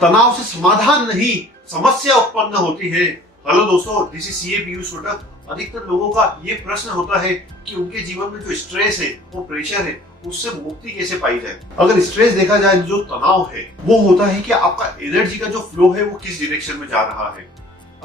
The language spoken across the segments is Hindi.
तनाव से समाधान नहीं, समस्या उत्पन्न होती है। हेलो दोस्तों, this is CA Piyush Kotak. अधिकतर लोगों का ये प्रश्न होता है कि उनके जीवन में जो स्ट्रेस है, वो प्रेशर है, उससे मुक्ति कैसे पाई जाए। अगर स्ट्रेस देखा जाए, जो तनाव है वो होता है कि आपका एनर्जी का जो फ्लो है वो किस डायरेक्शन में जा रहा है।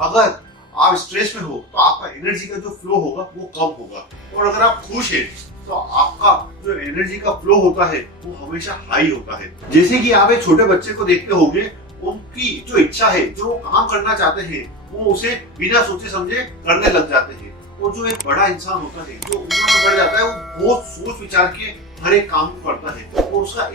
अगर आप स्ट्रेस में हो तो आपका एनर्जी का जो फ्लो होगा वो कम होगा, और अगर आप खुश हैं तो आपका जो एनर्जी का फ्लो होता है वो हमेशा हाई होता है। जैसे कि आप एक छोटे बच्चे को देखते होंगे, उनकी जो इच्छा है, जो वो काम करना चाहते हैं, वो उसे बिना सोचे समझे करने लग जाते हैं। और जो एक बड़ा इंसान होता है, जो उम्र में बढ़ जाता है, वो बहुत सोच विचार के हर एक काम को करता है, और उसका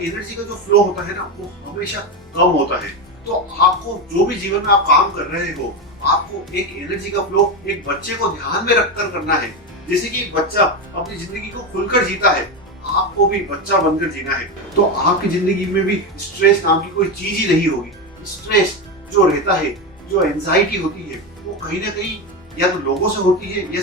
एनर्जी का जो फ्लो होता है ना, वो हमेशा कम होता है। तो आपको जो भी जीवन में आप काम कर रहे हो, आपको एक एनर्जी का फ्लो एक बच्चे को ध्यान में रखकर करना है। जैसे कि एक बच्चा अपनी जिंदगी को खुलकर जीता है, आपको भी बच्चा बनकर जीना है। तो आपकी जिंदगी में भी स्ट्रेस नाम की कोई चीज ही नहीं होगी। स्ट्रेस जो रहता है, जो एंजाइटी होती है, वो कहीं ना कहीं या तो लोगों से होती है या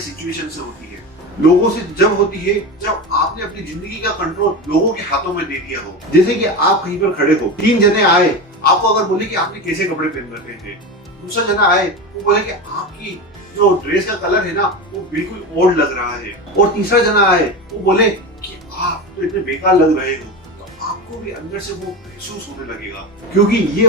सिचुएशन से होती है। लोगों से जब होती है जब आपने अपनी जिंदगी का कंट्रोल लोगों के हाथों में दे दिया हो। जैसे कि आप कहीं पर खड़े हो, 3 जने आए, आपको अगर बोले कि आपने कैसे कपड़े पहन रखे हैं, दूसरा जना आए, वो बोले कि आपकी जो ड्रेस का कलर है ना, वो बिल्कुल ओल्ड लग रहा है, और तीसरा जना आए, वो बोले कि आप तो इतने बेकार लग रहे हो, तो आपको भी अंदर से वो महसूस होने लगेगा। क्योंकि ये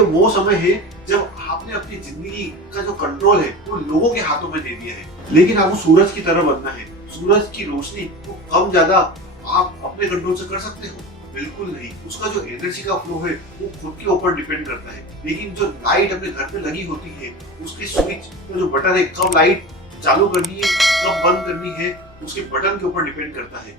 वो समय है जब आपने अपनी जिंदगी का जो कंट्रोल है वो लोगों के हाथों में दे दिया है। लेकिन आपको सूरज की तरह बनना है। सूरज की रोशनी को कम ज्यादा आप अपने कंट्रोल से कर सकते हो? बिल्कुल नहीं। उसका जो एनर्जी का फ्लो है वो खुद के ऊपर डिपेंड करता है। लेकिन जो लाइट अपने घर पे लगी होती है, उसके स्विच का जो बटन है, कब लाइट चालू करनी है, कब बंद करनी है, उसके बटन के ऊपर डिपेंड करता है।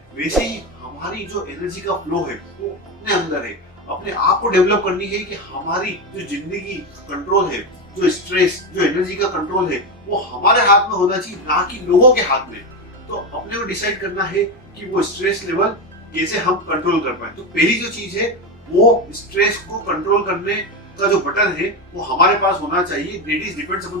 वैसे ही हमारी जो एनर्जी का फ्लो है वो अपने अंदर है। अपने आप को डेवलप करनी है कि हमारी जो जिंदगी कंट्रोल है, जो स्ट्रेस, जो एनर्जी का कंट्रोल है, वो हमारे हाथ में होना चाहिए, ना कि लोगों के हाथ में। तो अपने को डिसाइड करना है कि वो स्ट्रेस लेवल कैसे हम कंट्रोल कर पाए। तो पहली जो चीज है, वो स्ट्रेस को कंट्रोल करने का जो बटन है वो हमारे पास होना चाहिए। That is depends upon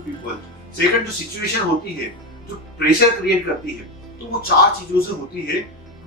people. Second, जो सिचुएशन होती है, जो प्रेशर क्रिएट करती है, तो वो 4 चीजों से होती है,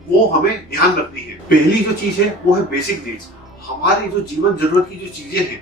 वो हमें ध्यान रखनी है। पहली जो चीज है वो है बेसिक नीड्स। हमारी जो जीवन जरूरत की जो चीजें हैं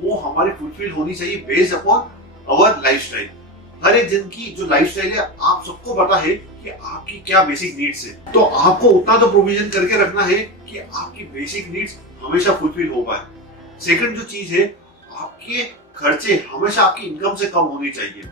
वो हमारी फुलफिल होनी चाहिए बेस्ड अपॉन अवर लाइफस्टाइल। हर एक जन की जो लाइफस्टाइल है, आप सबको पता है कि आपकी क्या बेसिक नीड्स है। तो आपको उतना तो प्रोविजन करके रखना है कि आपकी बेसिक नीड्स हमेशा फुलफिल हो पाए। सेकंड जो चीज है, आपके खर्चे हमेशा आपकी इनकम से कम होनी चाहिए।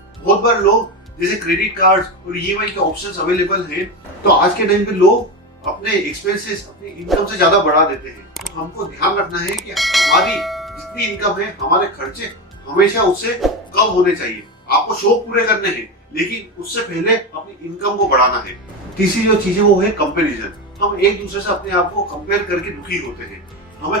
बहुत बार लोग, जैसे क्रेडिट कार्ड और ईएमआई के ऑप्शंस अवेलेबल हैं, तो आज के टाइम पे लोग अपने एक्सपेंसेस अपनी इनकम से ज्यादा बढ़ा देते हैं। तो हमको ध्यान रखना है कि हमारी जितनी इनकम है, हमारे खर्चे हमेशा उससे कम होने चाहिए। आपको शौक पूरे करने हैं, लेकिन उससे पहले अपनी इनकम को बढ़ाना है। तीसरी जो चीज है वो है कंपैरिजन। हम एक दूसरे से अपने आप को कंपेयर करके दुखी होते हैं। हमें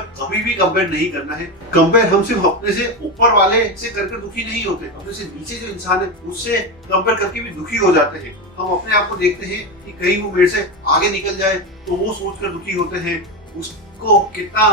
कभी भी कंपेयर नहीं करना है। कंपेयर हम सिर्फ अपने से ऊपर वाले से करके दुखी नहीं होते, अपने से नीचे जो इंसान है उससे कंपेयर करके भी दुखी हो जाते हैं। हम अपने आप को देखते हैं कि कहीं वो मेरे से आगे निकल जाए, तो वो सोचकर दुखी होते हैं। उसको कितना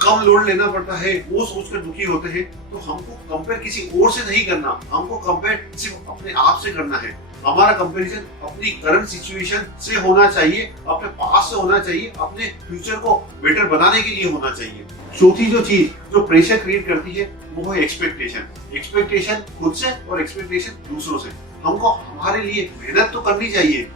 कम लोड लेना पड़ता है, वो सोचकर दुखी होते हैं। तो हमको कंपेयर किसी और से नहीं करना, हमको कंपेयर सिर्फ अपने आप से करना है। हमारा कंपैरिजन अपनी करंट सिचुएशन से होना चाहिए, अपने पास से होना चाहिए, अपने फ्यूचर को बेटर बनाने के लिए होना चाहिए। चौथी जो चीज जो प्रेशर क्रिएट करती है वो है एक्सपेक्टेशन। एक्सपेक्टेशन खुद से और एक्सपेक्टेशन दूसरों से। हमको हमारे लिए मेहनत तो करनी चाहिए।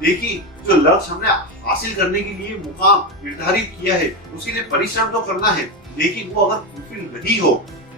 देखिए, जो लक्ष्य हमने हासिल करने के लिए मुकाम निर्धारित किया है, उसके लिए परिश्रम तो करना है। लेकिन वो अगर फुलफिल नहीं हो,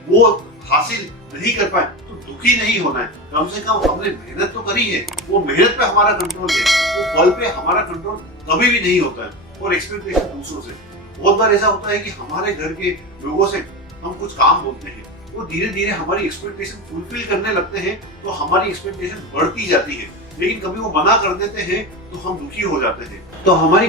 वो हासिल नहीं कर पाए, तो दुखी नहीं होना है। कम से कम हमने मेहनत तो करी है, वो मेहनत पे हमारा कंट्रोल है, वो फल पे हमारा कंट्रोल कभी भी नहीं होता है। और एक्सपेक्टेशन दूसरों से, बहुत बार ऐसा होता है कि हमारे घर के लोगों से हम कुछ काम बोलते हैं, वो धीरे धीरे हमारी एक्सपेक्टेशन फुलफिल करने लगते हैं, तो हमारी एक्सपेक्टेशन बढ़ती जाती है। लेकिन कभी वो मना कर देते हैं तो हम दुखी हो जाते हैं। तो हमारी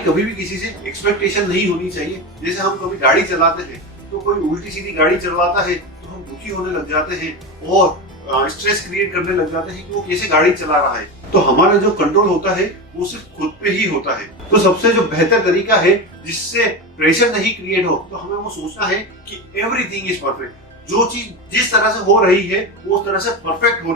कभी भी किसी से एक्सपेक्टेशन नहीं होनी चाहिए। जैसे हम कभी गाड़ी चलाते हैं, तो कोई उल्टी सीधी गाड़ी चलाता है तो हम दुखी होने लग जाते हैं और स्ट्रेस क्रिएट करने लग जाते हैं कि वो कैसे गाड़ी चला रहा है। तो हमारा जो कंट्रोल होता है वो सिर्फ खुद पे ही होता है। तो सबसे जो बेहतर तरीका है जिससे प्रेशर नहीं क्रिएट हो, तो हमें वो सोचना है कि एवरीथिंग इज परफेक्ट। जो चीज जिस तरह से हो रही है वो उस तरह से परफेक्ट हो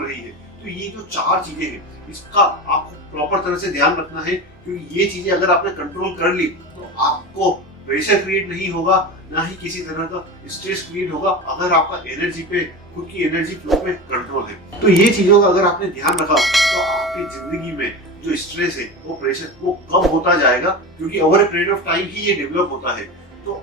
रही है। तो ये जो 4 चीजें हैं, इसका आपको प्रॉपर तरह से ध्यान रखना है, क्योंकि ये चीजें अगर आपने कंट्रोल कर ली तो आपको प्रेशर क्रिएट नहीं होगा, ना ही किसी तरह का स्ट्रेस क्रिएट होगा, अगर आपका एनर्जी पे, खुद की एनर्जी फ्लो पे कंट्रोल है। तो ये चीजों का अगर आपने ध्यान रखा तो आपकी जिंदगी में जो स्ट्रेस है, वो प्रेशर, वो कम होता जाएगा, क्योंकि over a period of time ही ये डेवलप होता है। तो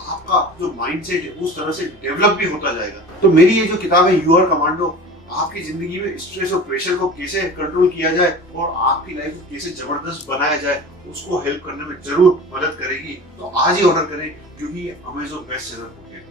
आपका जो माइंडसेट है उस तरह से डेवलप भी होता जाएगा। तो मेरी ये जो किताब है यू आर कमांडो, आपकी जिंदगी में स्ट्रेस और प्रेशर को कैसे कंट्रोल किया जाए और आपकी लाइफ को कैसे जबरदस्त बनाया जाए, उसको हेल्प करने में जरूर मदद करेगी। तो आज ही ऑर्डर करें, क्योंकि ये अमेज़न बेस्ट सेलर बुक है।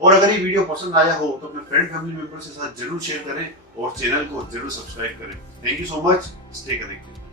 और अगर ये वीडियो पसंद आया हो तो अपने फ्रेंड फैमिली मेंबर्स के साथ जरूर शेयर करें और चैनल को जरूर सब्सक्राइब करें। Thank you so much, stay connected.